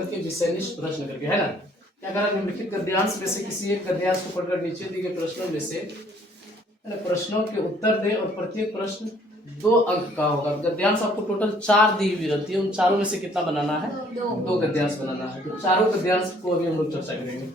करके विषयनिष्ठ प्रश्न करके, है ना। क्या करा, निम्नलिखित गद्यांश में से किसी एक गद्यांश को पढ़कर नीचे दिए गए प्रश्नों में से प्रश्नों के उत्तर दे और प्रत्येक प्रश्न 2 अंक का होगा। गद्यांश आपको टोटल 4 दी हुई रहती है, उन चारों में से कितना बनाना है, 2 गद्यांश बनाना है। तो चारों गद्यांश को अभी हम लोग चर्चा करेंगे।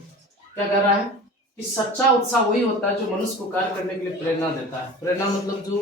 क्या कह रहा है कि सच्चा उत्साह वही होता है जो मनुष्य को कार्य करने के लिए प्रेरणा देता है। प्रेरणा मतलब जो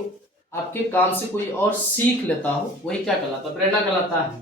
आपके काम से कोई और सीख लेता हो, वही क्या कहलाता है, प्रेरणा कहलाता है।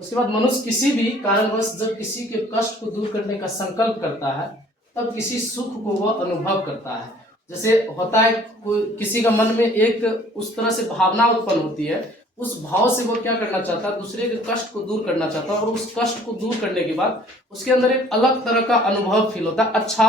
उसके बाद मनुष्य किसी भी कारणवश जब किसी के कष्ट को दूर करने का संकल्प करता है, तब किसी सुख को वह अनुभव करता है। जैसे होता है किसी का मन में एक उस तरह से भावना उत्पन्न होती है, उस भाव से वो क्या करना चाहता है, दूसरे के कष्ट को दूर करना चाहता है, और उस कष्ट को दूर करने के बाद उसके अंदर एक अलग तरह का अनुभव फील होता है, अच्छा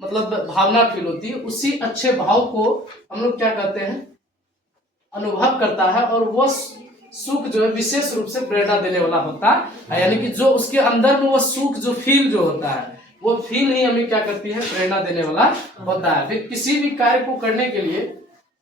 मतलब भावना फील होती है। उसी अच्छे भाव को हम लोग क्या कहते हैं, अनुभव करता है, और वो सुख जो है विशेष रूप से प्रेरणा देने वाला होता है। यानी कि जो उसके अंदर में वो सुख जो फील जो होता है, वो फील ही हमें क्या करती है, प्रेरणा देने वाला होता है। फिर किसी भी कार्य को करने के लिए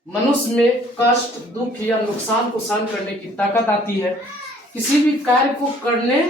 मनुष्य में कष्ट, दुख या नुकसान को सहन करने की ताकत आती है। किसी भी कार्य को करने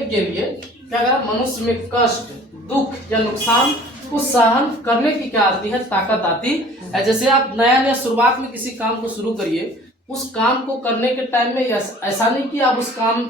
के लिए क्या करा, मनुष्य में कष्ट, दुख या नुकसान को सहन करने की क्या आती है, ताकत आती है। जैसे आप नया शुरुआत में किसी काम को शुरू करिए, उस काम को करने के टाइम में ऐसा नहीं कि आप उस काम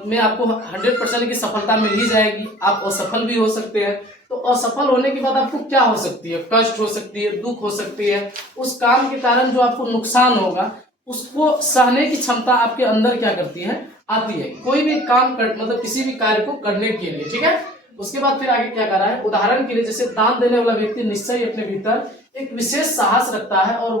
में आपको 100% की सफलता मिल ही जाएगी, आप असफल भी हो सकते हैं। तो असफल होने के बाद आपको क्या हो सकती है, कष्ट हो सकती है, दुख हो सकती है। उस काम के कारण जो आपको नुकसान होगा, उसको सहने की क्षमता आपके अंदर क्या करती है, आती है, कोई भी काम मतलब किसी भी कार्य को करने के लिए, ठीक है। उसके बाद फिर आगे क्या कर रहा है, उदाहरण के लिए जैसे दान देने वाला व्यक्ति निश्चय ही अपने भीतर एक विशेष साहस रखता है, और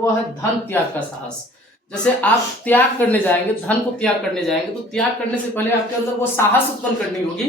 वह है धन त्याग का साहस। जैसे आप त्याग करने जाएंगे, धन को त्याग करने जाएंगे, तो त्याग करने से पहले आपके अंदर वो साहस उत्पन्न करनी होगी।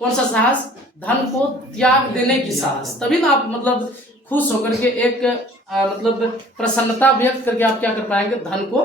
कौन सा साहस, धन को त्याग देने की साहस। तभी ना आप मतलब खुश होकर के एक मतलब प्रसन्नता व्यक्त करके आप क्या कर पाएंगे, धन को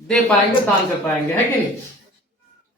दे पाएंगे, दान कर पाएंगे, है कि नहीं।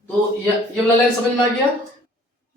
तो ये वाला लाइन समझ में आ गया।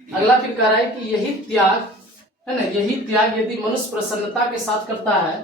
अगला फिर कह रहा है कि यही त्याग है ना, यही त्याग यदि मनुष्य प्रसन्नता के साथ करता है,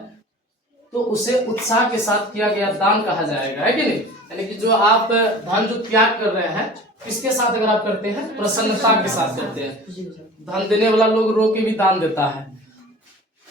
तो उसे उत्साह के साथ किया गया दान कहा जाएगा, है कि नहीं। यानी कि जो आप धन जो त्याग कर रहे हैं, किसके साथ अगर आप करते हैं, प्रसन्नता के साथ करते हैं। धन देने वाला लोग रो के भी दान देता है,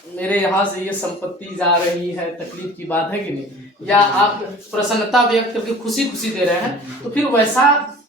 मेरे यहाँ से ये संपत्ति जा रही है, तकलीफ की बात है कि नहीं। या आप प्रसन्नता व्यक्त करके खुशी खुशी दे रहे हैं, तो फिर वैसा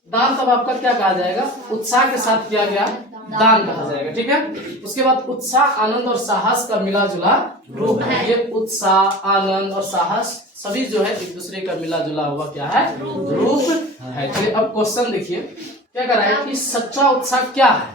दान तब आपका क्या कहा जाएगा, उत्साह के साथ किया गया दान कहा जाएगा, ठीक है। उसके बाद उत्साह, आनंद और साहस का मिला जुला रूप है। ये उत्साह, आनंद और साहस सभी जो है एक दूसरे का मिला जुला हुआ क्या है, रूप है। चलिए अब क्वेश्चन देखिए, क्या कर रहा है कि सच्चा उत्साह क्या है,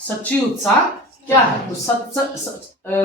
सच्ची उत्साह क्या है। तो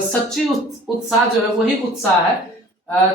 सच्ची उत्साह जो है वही उत्साह है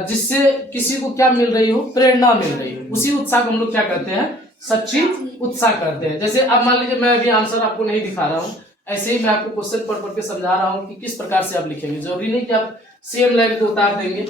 जिससे किसी को क्या मिल रही हो, प्रेरणा मिल रही हो। उसी उत्साह को हम लोग क्या करते हैं, सच्ची उत्साह करते हैं। जैसे अब मान लीजिए मैं अभी आंसर आपको नहीं दिखा रहा हूँ, ऐसे ही मैं आपको क्वेश्चन पढ़ के समझा रहा हूँ कि किस प्रकार से आप लिखेंगे। जरूरी नहीं कि आप सेम लाइन को उतार देंगे।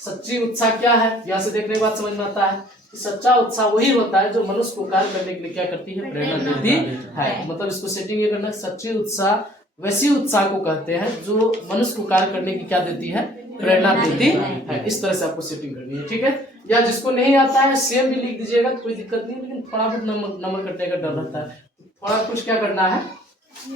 सच्ची उत्साह क्या है, यहाँ से देखने के बाद समझ में आता है कि सच्चा उत्साह वही होता है जो मनुष्य को कार्य करने के लिए क्या करती है, प्रेरणा देती है। मतलब इसको सेटिंग ये करना, सच्ची उत्साह वैसी उत्साह को कहते हैं जो मनुष्य को कार्य करने की क्या देती है, प्रेरणा देती है। इस तरह से आपको सेटिंग करनी है, ठीक है। या जिसको नहीं आता है सेम भी लिख दीजिएगा, कोई दिक्कत नहीं, लेकिन थोड़ा बहुत नंबर कटने का डर रहता है, थोड़ा कुछ क्या करना है,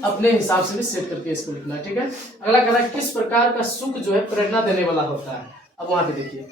अपने हिसाब से भी सेट करके इसको लिखना है, ठीक है। अगला कहना है किस प्रकार का सुख जो है प्रेरणा देने वाला होता है। अब वहां पे देखिए,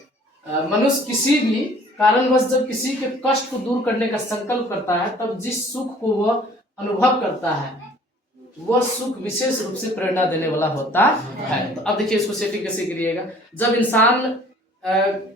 मनुष्य किसी भी कारणवश जब किसी के कष्ट को दूर करने का संकल्प करता है, तब जिस सुख को वह अनुभव करता है, वह सुख विशेष रूप से प्रेरणा देने वाला होता है। तो अब देखिए इसको सेटिंग कैसे करिएगा। जब इंसान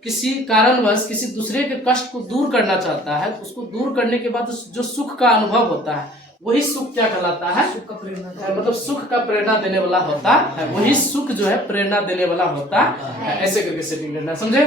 किसी कारणवश किसी दूसरे के कष्ट को दूर करना चाहता है, तो उसको दूर करने के बाद जो सुख का अनुभव होता है, वही सुख क्या कहलाता है, सुख का प्रेरणा, मतलब सुख का प्रेरणा देने वाला होता है। वही सुख जो है प्रेरणा देने वाला होता है। ऐसे करके सेटिंग करना, समझे।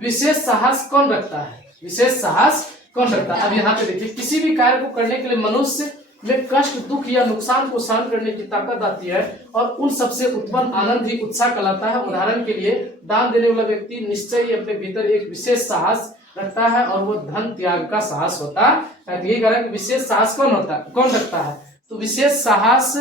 विशेष साहस कौन रखता है, विशेष साहस कौन रखता है। अब यहाँ पे देखिए, किसी भी कार्य को करने के लिए मनुष्य में कष्ट, दुख या नुकसान को सहन करने की ताकत आती है, और उन सबसे उत्पन्न आनंद ही उत्साह कहलाता है। उदाहरण के लिए दान देने वाला व्यक्ति निश्चय ही अपने भीतर एक विशेष साहस रखता है, और वो धन त्याग का साहस होता है। यही कारण कि विशेष साहस कौन रखता है, तो विशेष साहस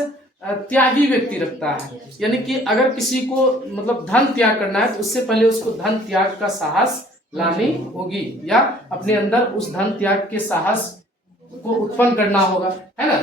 त्यागी व्यक्ति रखता है। यानी कि अगर किसी को मतलब धन त्याग करना है, तो उससे पहले उसको धन त्याग का साहस लानी होगी, या अपने अंदर उस धन त्याग के साहस को उत्पन्न करना होगा, है ना।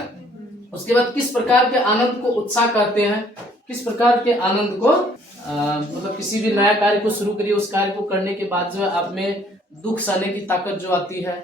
उसके बाद किस प्रकार के आनंद को उत्साह कहते हैं, किस प्रकार के आनंद को मतलब किसी भी नया कार्य को शुरू करिए, उस कार्य को करने के बाद जो है आप में दुख सहने की ताकत जो आती है,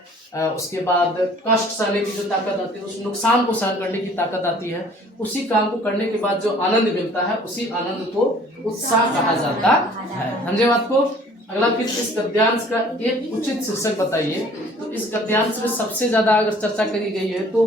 उसके बाद कष्ट सहने की जो ताकत आती है, उस नुकसान को सहन करने की ताकत आती है, उसी काम को करने के बाद जो आनंद मिलता है उसी आनंद को उत्साह कहा जाता है। समझे बात को। अगला फिर इस गद्यांश का एक उचित शीर्षक बताइए। तो इस गद्यांश में सबसे ज्यादा अगर चर्चा करी गई है तो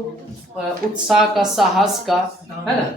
उत्साह का, साहस का, है ना,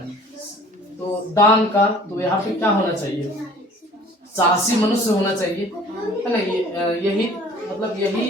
तो दान का, तो यहाँ पे क्या होना चाहिए, साहसी मनुष्य होना चाहिए, है ना। यही मतलब यही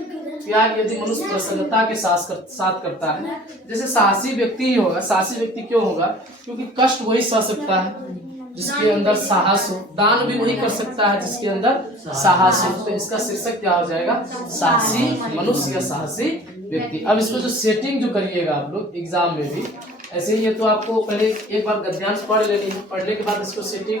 त्याग यदि मनुष्य प्रसन्नता के साथ करता है, जैसे साहसी व्यक्ति ही होगा। साहसी व्यक्ति क्यों होगा, क्योंकि कष्ट वही सह सकता है जिसके अंदर साहस हो, दान भी वही कर सकता है जिसके अंदर साहस हो। तो इसका शीर्षक क्या हो जाएगा, साहसी मनुष्य या साहसी व्यक्ति। अब इसको जो सेटिंग जो करिएगा आप लोग एग्जाम में भी ऐसे ही है, तो आपको पहले एक बार गद्यांश पढ़ लेनी है, पढ़ने के बाद इसको सेटिंग,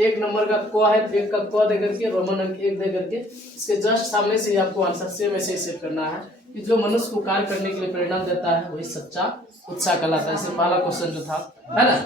1 नंबर का क है तो 1 का क दे करके, रोमन अंक 1 दे करके इसके जस्ट सामने से ही आपको आंसर सेम ऐसे सेट करना है कि जो मनुष्य को कार्य करने के लिए प्रेरणा देता है वही सच्चा उत्साह कहलाता है। जैसे पहला क्वेश्चन जो था, है ना,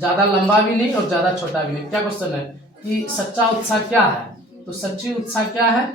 ज्यादा लंबा भी नहीं और ज्यादा छोटा भी नहीं। क्या क्वेश्चन है कि सच्चा उत्साह क्या है, तो सच्ची उत्साह क्या है,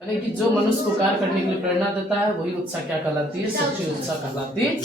यानी कि जो मनुष्य को कार्य करने के लिए प्रेरणा देता है वही उत्साह क्या कहलाती है, सच्ची उत्साह कहलाती है।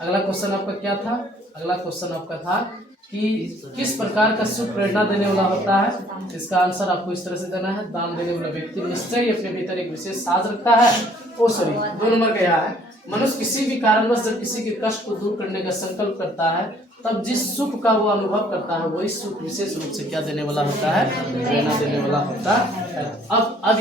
अगला क्वेश्चन आपका क्या था, अगला क्वेश्चन आपका था कि किस प्रकार का सुख प्रेरणा देने वाला होता है। इसका आंसर आपको इस तरह से देना है, दान देने वाला व्यक्ति निश्चय ही अपने भीतर एक विशेष साज रखता है। ओ सॉरी, 2 नंबर का यहाँ है, मनुष्य किसी भी कारणवश जब किसी के कष्ट को दूर करने का संकल्प करता है तब जिस सुख का वो अनुभव करता है वही सुख विशेष रूप से क्या देने वाला होता है, प्रेरणा देने वाला होता है। अब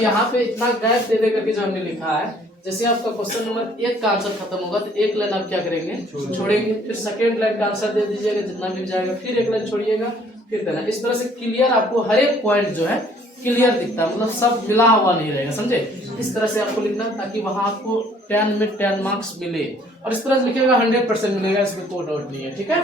यहाँ पे इतना गैप दे दे करके जो हमने लिखा है, जैसे आपका क्वेश्चन नंबर 1 का आंसर खत्म होगा तो 1 लाइन आप क्या करेंगे, छोड़ेंगे, फिर सेकेंड लाइन का आंसर दे दीजिएगा जितना मिल जाएगा, फिर 1 लाइन छोड़िएगा, फिर देना। इस तरह से क्लियर आपको हर एक पॉइंट जो है क्लियर दिखता है, मतलब सब मिला हुआ नहीं रहेगा, समझे। इस तरह से आपको लिखना ताकि वहां आपको 10 में 10 मार्क्स मिले, और इस तरह से लिखिएगा 100% मिलेगा, इसमें कोई डाउट नहीं है, ठीक है।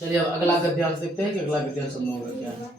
चलिए अब अगला गद्यांश देखते हैं कि अगला गद्यांश हम लोगों का क्या है।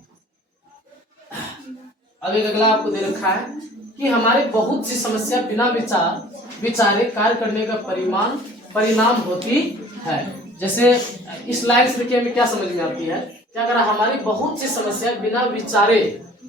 अब एक अगला आपको दे रखा है कि हमारे बहुत सी समस्या बिना विचारे कार्य करने का परिणाम होती है। जैसे इस लाइन से देखिए हमें क्या समझ में आती है, क्या करा, हमारी बहुत सी समस्या बिना विचारे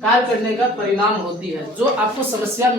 कार्य करने का परिणाम होती है। जो आपको समस्या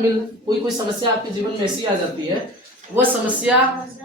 कोई समस्या आपके जीवन में ऐसी आ जाती है, वह समस्या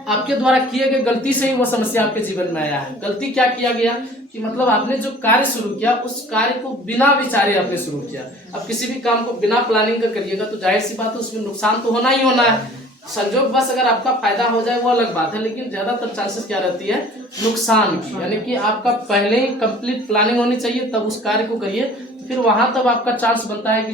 आपके द्वारा किए गए गलती से ही वह समस्या आपके जीवन में आया है। गलती क्या किया गया कि मतलब आपने जो कार्य शुरू किया उस कार्य को बिना विचारे आपने शुरू किया। अब किसी भी काम को बिना प्लानिंग का करिएगा तो जाहिर सी बात है उसमें नुकसान तो होना ही होना है। संजोग बस अगर आपका फायदा हो जाए वो अलग बात है, लेकिन ज्यादातर चांसेस क्या रहती है, नुकसान की। यानी कि आपका पहले ही कंप्लीट प्लानिंग होनी चाहिए तब उस कार्य को करिए, फिर वहां तब आपका चांस बनता है कि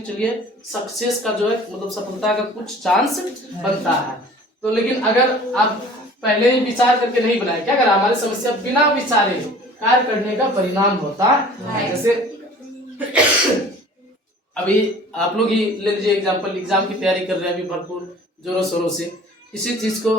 चलिए सक्सेस का जो है मतलब सफलता का कुछ चांस बनता है। तो लेकिन अगर आप पहले ही विचार करके नहीं बनाए, क्या करा, हमारी समस्या बिना विचारे कार्य करने का परिणाम होता है। जैसे अभी आप लोग ही ले लीजिए एग्जाम्पल, एग्जाम की तैयारी कर रहे हैं अभी भरपूर जोरों शोरों से, इसी चीज को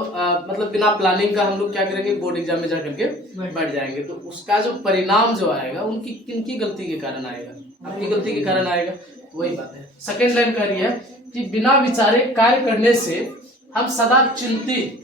मतलब बिना प्लानिंग का हम लोग क्या करेंगे, बोर्ड एग्जाम में जाकर के बैठ जाएंगे, तो उसका जो परिणाम जो आएगा उनकी किनकी गलती के कारण आएगा, आपकी गलती के कारण आएगा। वही बात है। सेकेंड लाइन कह रही है कि बिना विचारे कार्य करने से हम सदा चिंतित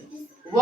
व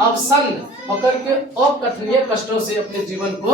अवसन्न होकर के अकथनीय कष्टों से अपने जीवन को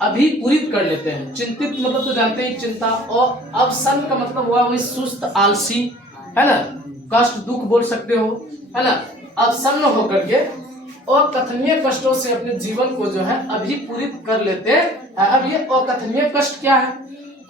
अभिपूरित कर लेते हैं। चिंतित मतलब तो जानते ही चिंता, और अवसन्न का मतलब हुआ वही सुस्त आलसी, है ना, कष्ट दुख बोल सकते हो, है ना। अवसन्न होकर के अकथनीय कष्टों से अपने जीवन को जो है अभिपूरित कर लेते हैं। अब ये अकथनीय कष्ट क्या है,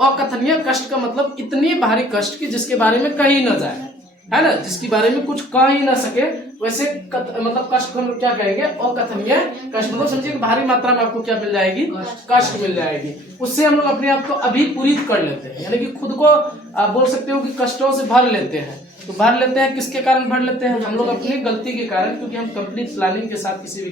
अकथनीय कष्ट का मतलब इतनी भारी कष्ट की जिसके बारे में कही न जाए, है ना, जिसके बारे में कुछ कह ही ना सके, वैसे मतलब कष्ट को हम लोग क्या कहेंगे, अकथनीय कष्ट। मतलब समझिए भारी मात्रा में आपको क्या मिल जाएगी, कष्ट मिल जाएगी। उससे हम लोग अपने आप को अभिपूरित कर लेते हैं, यानी कि खुद को आप बोल सकते हो कि कष्टों से भर लेते हैं। तो भर लेते हैं किसके कारण भर लेते हैं, हम लोग अपनी गलती के कारण, क्योंकि हम कंप्लीट प्लानिंग के साथ किसी भी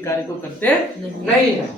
कार्य को करते नहीं है।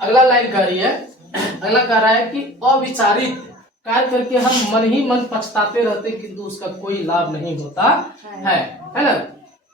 अगला लाइन कह रही है, अगला कह रहा है कि अविचारित कार्य करके हम मन ही मन पछताते रहते किंतु उसका कोई लाभ नहीं होता है ना,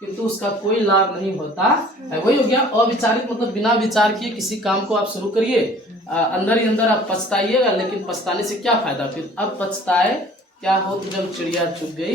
किंतु उसका कोई लाभ नहीं होता है। वही हो गया अविचारित, मतलब बिना विचार किए किसी काम को आप शुरू करिए, अंदर ही अंदर आप पछताइएगा, लेकिन पछताने से क्या फायदा, फिर अब पछताए क्या हो तो जब चिड़िया चुग गई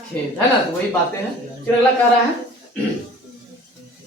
खेत, है ना। तो वही बातें हैं। फिर अगला कह रहा है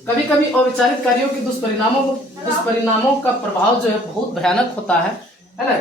कभी कभी अविचारित कार्यों के दुष्परिणामों का प्रभाव जो है बहुत भयानक होता है ना।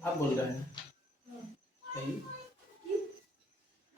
आप बोल रहे हैं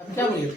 अब क्या बोलिए,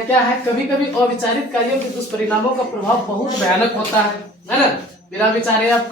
क्या है, कभी कभी अविचारित कार्यों के दुष्परिणामों का प्रभाव बहुत भयानक होता है ना। बिना विचारे आप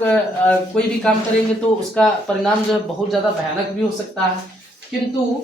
कोई भी काम करेंगे तो उसका परिणाम जो है बहुत ज्यादा भयानक भी हो सकता है। किंतु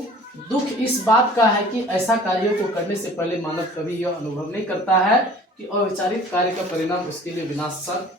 दुख इस बात का है कि ऐसा कार्यों को करने से पहले मानव कभी यह अनुभव नहीं करता है कि अविचारित कार्य का परिणाम उसके लिए विनाशक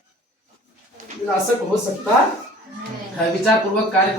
हो सकता है। विचार पूर्वक कार्य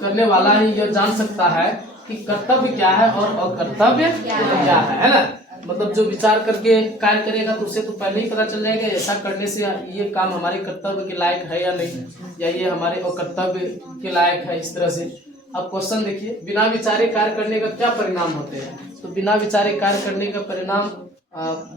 करने वाला ही यह जान सकता है कि कर्तव्य क्या है और अकर्तव्य क्या है ना। मतलब जो विचार करके कार्य करेगा तो उसे तो पहले ही पता चल जाएगा ऐसा करने से ये काम हमारे कर्तव्य के लायक है या नहीं, या ये हमारे अकर्तव्य के लायक है। इस तरह से अब क्वेश्चन देखिए, बिना विचारे कार्य करने का क्या परिणाम होते हैं। तो बिना विचारे कार्य करने का परिणाम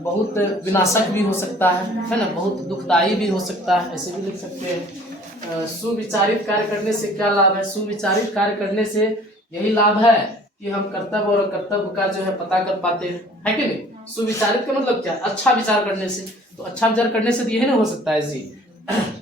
बहुत विनाशक भी हो सकता है ना, बहुत दुखदायी भी हो सकता है, ऐसे भी लिख सकते हैं। सुविचारित कार्य करने से क्या लाभ है। सुविचारित कार्य करने से यही लाभ है कि हम कर्तव्य और अकर्तव्य का जो है पता कर पाते हैं, है कि नहीं। सुविचारित का मतलब क्या, अच्छा विचार करने से। तो अच्छा विचार करने से तो यही ना हो सकता है जी।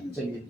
चलिए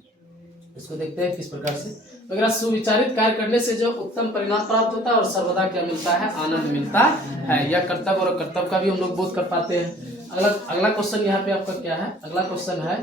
इसको देखते हैं किस प्रकार से। अगर सुविचारित कार्य करने से जो उत्तम परिणाम प्राप्त होता है और सर्वदा क्या मिलता है, आनंद मिलता है। यह कर्तव्य और अकर्तव्य का भी हम लोग बोध कर पाते हैं। अगला क्वेश्चन यहाँ पे आपका क्या है, अगला क्वेश्चन है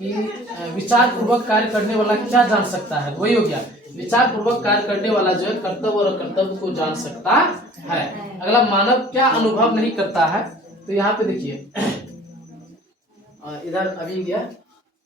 कि विचार पूर्वक कार्य करने वाला क्या जान सकता है। वही हो गया, विचार पूर्वक कार्य करने वाला जो है कर्तव्य और अकर्तव्य को जान सकता है। अगला, मानव क्या अनुभव नहीं करता है। तो यहाँ पे देखिए इधर अभी गया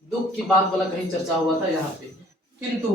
दुख की बात वाला कहीं चर्चा हुआ था यहाँ पे। किंतु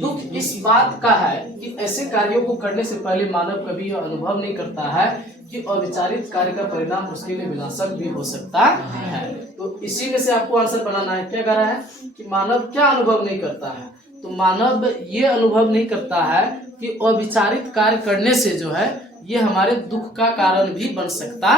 दुख इस बात का है कि ऐसे कार्यों को करने से पहले मानव कभी यह अनुभव नहीं करता है कि अविचारित कार्य का परिणाम उसके लिए विनाशक भी हो सकता है। तो इसी में से आपको आंसर बनाना है। क्या कह रहा है कि मानव क्या अनुभव नहीं करता है। तो मानव ये अनुभव नहीं करता है कि अविचारित कार्य करने से जो है ये हमारे दुख का कारण भी बन सकता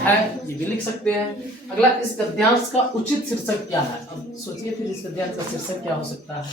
है, ये भी लिख सकते हैं। अगला, इस गद्यांश का उचित शीर्षक क्या है। अब सोचिए फिर इस गद्यांश का शीर्षक क्या हो सकता है।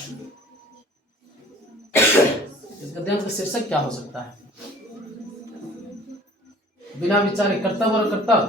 इस गद्यांश का शीर्षक क्या हो सकता है। बिना विचारे कर्तव्य और कर्तव्य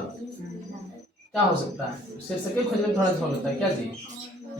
क्या हो सकता है। शीर्षक खोजने में थोड़ा सा होता है क्या जी।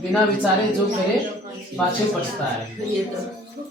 बिना विचारे जो करे पाछे पछता है।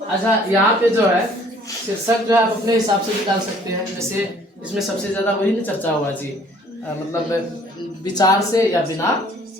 अच्छा, यहाँ पे जो है शीर्षक जो है आप अपने हिसाब से भी डाल सकते हैं। जैसे इसमें सबसे ज्यादा वही नहीं चर्चा हुआ जी, मतलब विचार से या बिना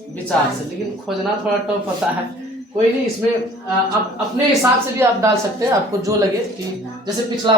विचार से, लेकिन खोजना थोड़ा टफ होता है। कोई नहीं, इसमें आप अपने हिसाब से भी आप डाल सकते हैं, आपको जो लगे। कि जैसे पिछला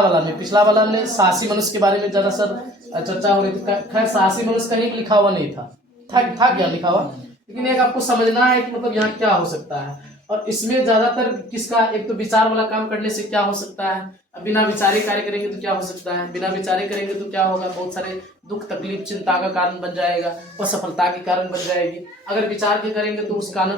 वाला में साहसी मनुष्य के बारे में ज्यादा सर चर्चा हो रही थी। खैर साहसी मनुष्य कहीं लिखा हुआ नहीं था क्या लिखा हुआ, लेकिन एक आपको समझना है कि मतलब यहाँ क्या हो सकता है। और इसमें ज्यादातर किसका, एक तो विचार वाला काम करने से क्या हो सकता है। बिना विचारे कार्य करेंगे तो क्या हो सकता है। बिना विचारे करेंगे तो क्या होगा, बहुत सारे दुख तकलीफ चिंता का कारण बन जाएगा और सफलता के कारण बन जाएगी। अगर विचार के करेंगे तो उस काम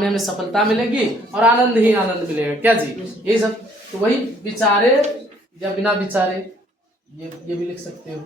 में हमें सफलता मिलेगी और आनंद ही आनंद मिलेगा। क्या जी, यही सब। तो वही विचारे या बिना विचारे, ये भी लिख सकते हो।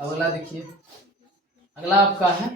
अब अगला देखिए, अगला आपका है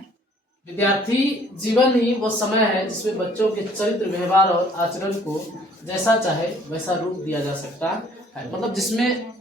विद्यार्थी जीवन ही वो समय है जिसमें बच्चों के चरित्र व्यवहार और आचरण को जैसा चाहे वैसा रूप दिया जा सकता है। मतलब जिसमें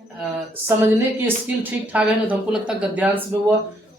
समझने की स्किल ठीक ठाक है ना, तो हमको लगता है गद्यांश में वो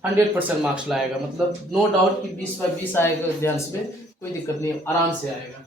100% मार्क्स लाएगा। मतलब नो डाउट कि 20/20 आएगा गद्यांश में, कोई दिक्कत नहीं, आराम से आएगा।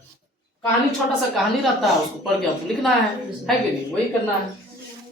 कहानी, छोटा सा कहानी रहता है, उसको पढ़ के आपको लिखना है कि नहीं, वही करना है।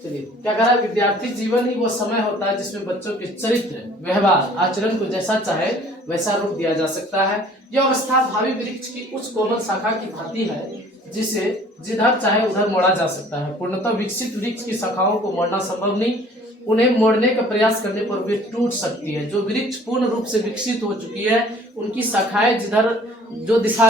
चलिए क्या कह रहा है, विद्यार्थी जीवन ही वो समय होता है जिसमें बच्चों के चरित्र व्यवहार आचरण को जैसा चाहे वैसा रूप दिया जा सकता है। यह अवस्था भावी वृक्ष की उच्च कोमल शाखा की भांति है जिसे जिधर चाहे उधर मोड़ा जा सकता है। पूर्णतः विकसित वृक्ष की शाखाओं को मोड़ना संभव नहीं, उन्हें मोड़ने का प्रयास करने पर वे टूट सकती है। जो वृक्ष पूर्ण रूप से विकसित हो चुकी है, उनकी शाखाएं जिधर जो दिशा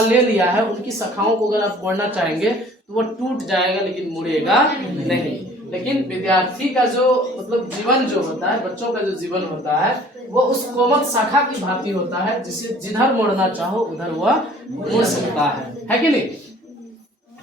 ले लिया है, उनकी शाखाओं को अगर आप मोड़ना चाहेंगे तो वो टूट जाएगा, लेकिन मुड़ेगा नहीं। लेकिन विद्यार्थी का जो मतलब जीवन जो होता है, बच्चों का जो जीवन होता है, वो उस कोमल शाखा की भांति होता है जिसे जिधर मोड़ना चाहो उधर वह मोड़ सकता है कि नहीं।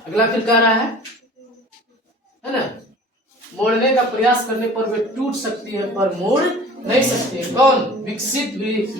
अगला फिर कह रहा है ना, मोड़ने का प्रयास करने पर वे टूट सकती है पर मोड़ नहीं सकती। कौन, विकसित वृक्ष।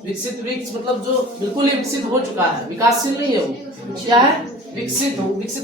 विकसित वृक्ष मतलब जो बिल्कुल ही विकसित हो चुका है, विकासशील नहीं है वो, क्या है, विकसित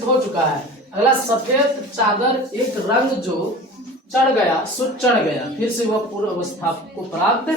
हो चुका है। अगला, सफेद चादर एक रंग जो चढ़ गया सो चढ़ गया, फिर से वह पूर्व अवस्था को प्राप्त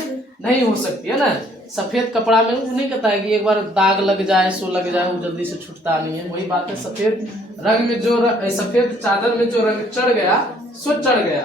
नहीं हो सकती है ना। सफेद कपड़ा में वो नहीं कहता है कि एक बार दाग लग जाए सो लग जाए, वो जल्दी से छूटता नहीं है। वही बात है, सफेद रंग में जो सफेद चादर में जो रंग चढ़ गया सो चढ़ गया,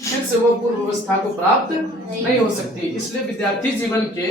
फिर से वो पूर्व अवस्था को प्राप्त नहीं हो सकती। इसलिए विद्यार्थी जीवन के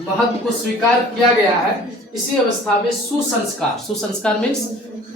महत्व को स्वीकार किया गया है इसी अवस्था में। सुसंस्कार, सुसंस्कार मीन्स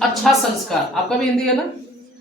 अच्छा संस्कार। आपका भी हिंदी है ना,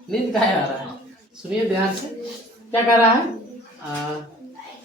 नींद कहाँ आ रहा है, सुनिए ध्यान से। क्या कह रहा है,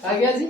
कहा गया जी,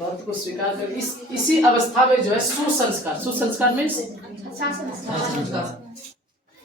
महत्व को स्वीकार कर इसी अवस्था में जो है सुसंस्कार। सुसंस्कार मीन्स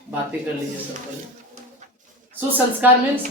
बातें कर लीजिए सब पहले। सुसंस्कार मीन्स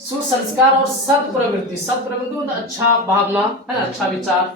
सुसंस्कार और सत्प्रवृत्ति, सत्प्रवृत्ति मतलब अच्छा भावना है ना, अच्छा विचार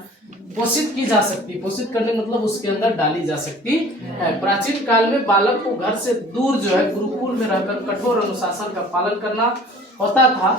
पोषित की जा सकती है। पोषित करने मतलब उसके अंदर डाली जा सकती है। प्राचीन काल में बालक को घर से दूर जो है गुरुकुल में रहकर कठोर अनुशासन का पालन करना होता था,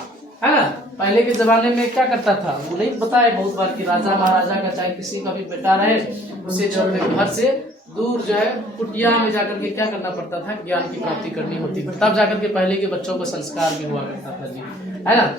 है ना। पहले के जमाने में क्या करता था, वो नहीं बताया बहुत बार कि राजा महाराजा का चाहे किसी का भी बेटा रहे, उसे जो है घर से दूर जो है कुटिया में जाकर के क्या करना पड़ता था, ज्ञान की प्राप्ति करनी होती थी, तब जाकर के पहले के बच्चों को संस्कार भी हुआ करता था जी, है ना।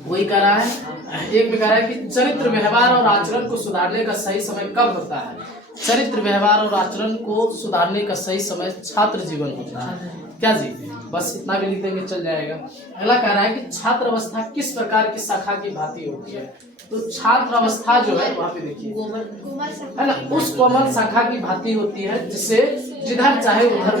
वही कह रहा है, एक में कह रहा है कि चरित्र व्यवहार और आचरण को सुधारने का सही समय कब होता है। चरित्र व्यवहार और आचरण को सुधारने का सही समय छात्र जीवन होता है। क्या जी, बस इतना भी लिख देंगे चल जाएगा। अगला कह रहा है कि छात्र अवस्था किस प्रकार की शाखा की भांति होती है। तो छात्र अवस्था जो है वहाँ पे देखिए, है ना, उस कोमल शाखा की भांति होती है जिसे जिधर चाहे उधर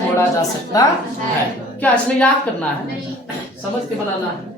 मोड़ा जा सकता है। क्या इसमें याद करना है, समझ के बनाना है।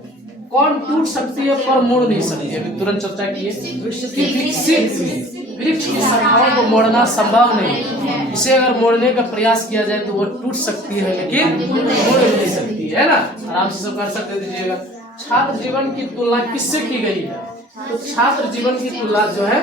कौन टूट सकती है पर मोड़ नहीं सकती है, अभी तुरंत चर्चा की है। विकसित वृक्ष की शाखाओं को मोड़ना संभव नहीं, इसे अगर मोड़ने का प्रयास किया जाए तो वो टूट सकती है लेकिन मोड़ नहीं सकती है ना। आराम से सब कर सकते दीजिएगा। छात्र जीवन की तुलना किससे की गई है, तो छात्र जीवन की तुलना जो है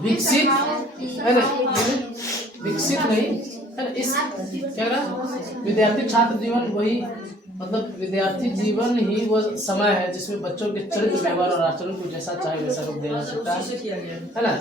विकसित है ना, विकसित नहीं है ना, इस क्या रहा विद्यार्थी छात्र जीवन वही मतलब विद्यार्थी जीवन ही वो समय है जिसमें बच्चों के चरित्र व्यवहार और आचरण को जैसा चाहे वैसा रूप दिया जा सकता है ना।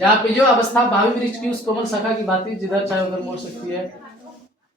यहाँ पे जो अवस्था भावी वृक्ष की उस कोमल शाखा की भांति जिधर चाहे उधर मोड़ सकती है।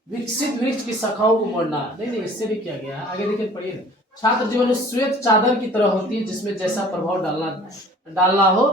विकसित वृक्ष की शाखाओं को मोड़ना नहीं, इससे नहीं किया गया। आगे देखिए पढ़िए। छात्र जीवन उस श्वेत चादर की तरह होती है जिसमें जैसा प्रभाव डालना हो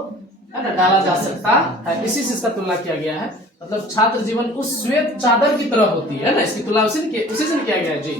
है ना, डाला जा सकता है। इसी से इसका तुलना किया गया है। मतलब छात्र जीवन उस श्वेत चादर की तरह होती है ना, इसकी तुलना उसी से किया गया जी,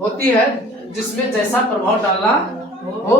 होती है जिसमें जैसा प्रभाव डालना हो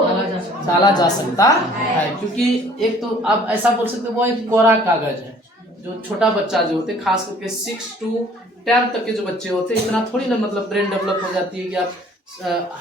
डाला जा सकता है। क्योंकि एक तो आप ऐसा बोल सकते हो वो एक कोरा कागज है। जो छोटा बच्चा जो होते खास करके 6 to 10 तक के जो बच्चे होते हैं, इतना थोड़ी ना मतलब ब्रेन डेवलप हो जाती है कि आप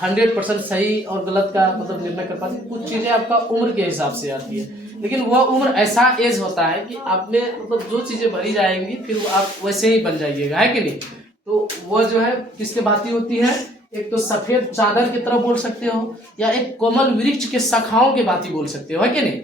100% सही और गलत का मतलब निर्णय कर पाते। कुछ चीजें आपका उम्र के हिसाब से आती है, लेकिन वह उम्र ऐसा एज होता है कि आप में मतलब जो चीजें भरी जाएंगी फिर वो आप वैसे ही बन जाइएगा, है कि नहीं। तो वो जो है किसके भांति होती है, एक तो सफेद चादर की तरह बोल सकते हो या एक कोमल वृक्ष के शाखाओं के भांति बोल सकते हो, है कि नहीं।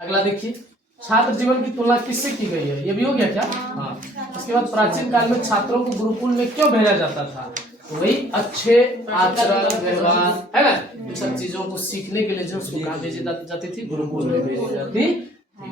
अगला देखिए, छात्र जीवन की तुलना किससे की गई है, ये भी हो गया क्या। हाँ, उसके बाद प्राचीन काल में छात्रों को गुरुकुल में क्यों भेजा जाता था, वही अच्छे आचरण व्यवहार है ना, इन सब चीजों को सीखने के लिए जो उसको कहाँ भेजी जाती थी, गुरुकुल में भेजी जाती।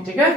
ठीक है,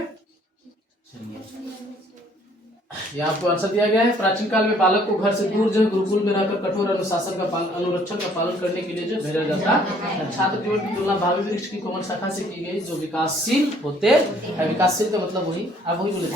यहाँ आपको आंसर दिया गया है। प्राचीन काल में बालक को घर से दूर जो है गुरुकुल में रहकर कठोर अनुशासन का अनुरक्षण का पालन करने के लिए जो भेजा जाता। छात्र जीवन की तुलना भावी वृक्ष की कोमल शाखा से की गई जो विकासशील होते हैं। विकासशील का मतलब वही आप वही बोले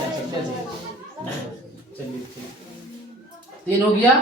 चलिए 3 हो गया।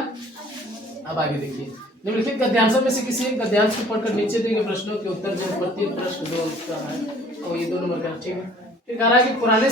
अब आगे देखिए, निम्नलिखित गद्यांशों में से किसी एक गद्यांश को पढ़कर नीचे दिए गए प्रश्नों के उत्तर जो प्रत्येक प्रश्न 2 का है और ये 2 नंबर का। ठीक है, फिर कह रहा है कि पुराने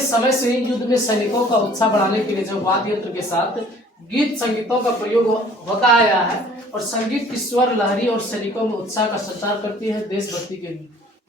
समय से ही युद्ध में सैनिकों का उत्साह बढ़ाने के लिए जो वाद्य यंत्र के साथ गीत संगीतों का प्रयोग होता आया है और संगीत की स्वर लहरी और सैनिकों में उत्साह का संचार करती है। देशभक्ति के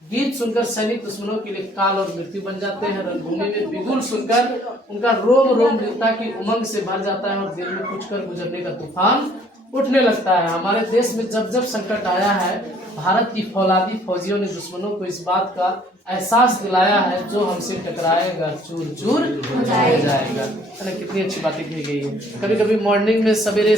गीत सुनकर सैनिक दुश्मनों के लिए काल और मृत्यु बन जाते हैं। रणभूमि में बिगुल सुनकर उनका रोम रोम वीरता की उमंग से भर जाता है और दिल में कुछ कर गुजरने का तूफान उठने लगता है। हमारे देश में जब जब संकट आया है, भारत की फौलादी फौजियों ने दुश्मनों को इस बात का एहसास दिलाया है, जो हमसे टकराएगा चूर चूर हो जाएगा। कितनी अच्छी बातें कही गई है। कभी कभी मॉर्निंग में सवेरे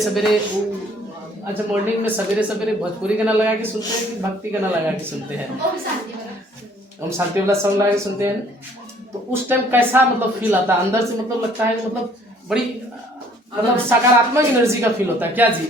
सवेरे अच्छा मॉर्निंग में सवेरे सवेरे भोजपुरी गाना लगा के सुनते हैं कि भक्ति गाना लगा के सुनते हैं। हम शांति वाला सॉन्ग लगा के सुनते हैं। तो उस टाइम कैसा मतलब फील आता है अंदर से, मतलब लगता है कि मतलब बड़ी मतलब सकारात्मक एनर्जी का फील होता है क्या जी।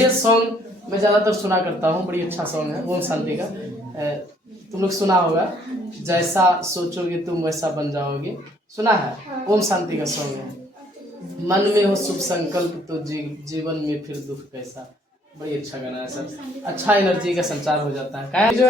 ये सॉन्ग मैं ज़्यादातर सुना करता हूँ, बड़ी अच्छा सॉन्ग है ओम शांति का। तुम लोग सुना होगा, जैसा सोचोगे तुम वैसा बन जाओगे, सुना है? ओम शांति का सॉन्ग है। मन में हो शुभ संकल्प तो जीवन में फिर दुख कैसा। बड़ी अच्छा गाना है सर, अच्छा एनर्जी का संचार हो जाता है। क्या जो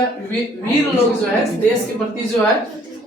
वीर लोग जो है देश के प्रति जो है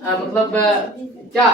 मतलब क्या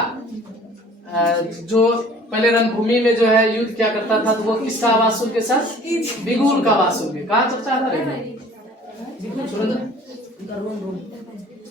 जो पहले रणभूमि में जो है युद्ध क्या करता था, तो वो किसका आवाज सुन के सर? बिगुल का आवाज सुन के। कहाँ चर्चा था?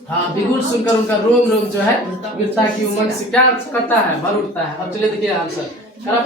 हाँ, बिगुल सुनकर उनका रोम रोम जो है वीरता की उमंग से क्या करता है, भर उठता है। अब चलिए देखिए आंसर।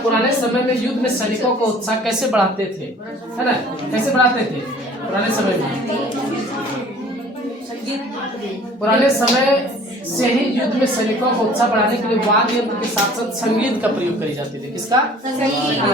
पुराने समय में युद्ध में सैनिकों का उत्साह कैसे बढ़ाते थे, है ना? कैसे बढ़ाते थे पुराने समय में? पुराने समय से ही युद्ध में सैनिकों को उत्साह बढ़ाने के लिए वाद्य यंत्र के साथ साथ संगीत का प्रयोग करी जाती थी। किसका?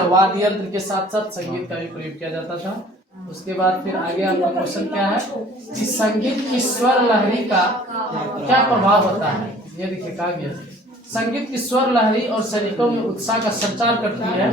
वाद्य यंत्र के साथ साथ संगीत का भी प्रयोग किया जाता था। उसके बाद फिर आगे आपका क्वेश्चन क्या है कि संगीत की स्वर लहरी का क्या प्रभाव होता है? ये देखिए कहा गया संगीत की स्वर लहरी और सैनिकों में उत्साह का संचार करती है।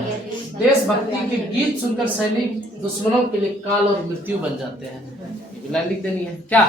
देशभक्ति के गीत सुनकर सैनिक दुश्मनों के लिए काल और मृत्यु बन जाते हैं। लाइन लिख देनी है क्या?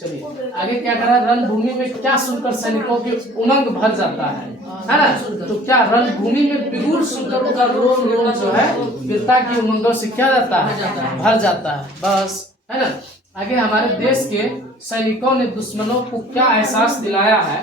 चलिए आगे क्या करा, रणभूमि में क्या सुनकर सैनिकों के उमंग भर जाता है ना? तो क्या रणभूमि में बिगुल सुनकर उनका रोम रोम जो है वीरता की उमंगों से क्या जाता है? भर जाता है, बस, है ना? आगे हमारे देश के सैनिकों ने दुश्मनों को क्या एहसास दिलाया है,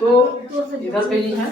तो इधर पे ही है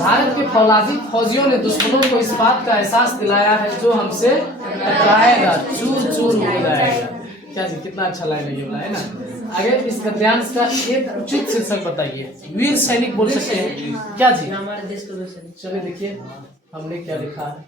भारत के फौलादी फौजियों ने दुश्मनों को इस बात का एहसास दिलाया है जो हमसे टकराएगा चूर चूर हो जाएगा। क्या जी, कितना अच्छा लाइन है ये वाला, है ना? आगे इस गद्यांश का एक उचित शीर्षक बताइए। वीर सैनिक बोल सकते हैं क्या जी? हमारे देश को। चलिए देखिए हमने क्या लिखा है,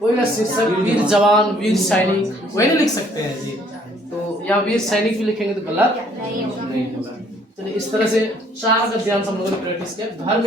कोई ना शीर्षक वीर जवान वीर सैनिक वही नहीं लिख सकते हैं जी। तो या वीर सैनिक भी लिखेंगे तो गलत नहीं होगा। चलिए इस तरह से 4 गद्यांश हम लोगों ने प्रैक्टिस किया घर में।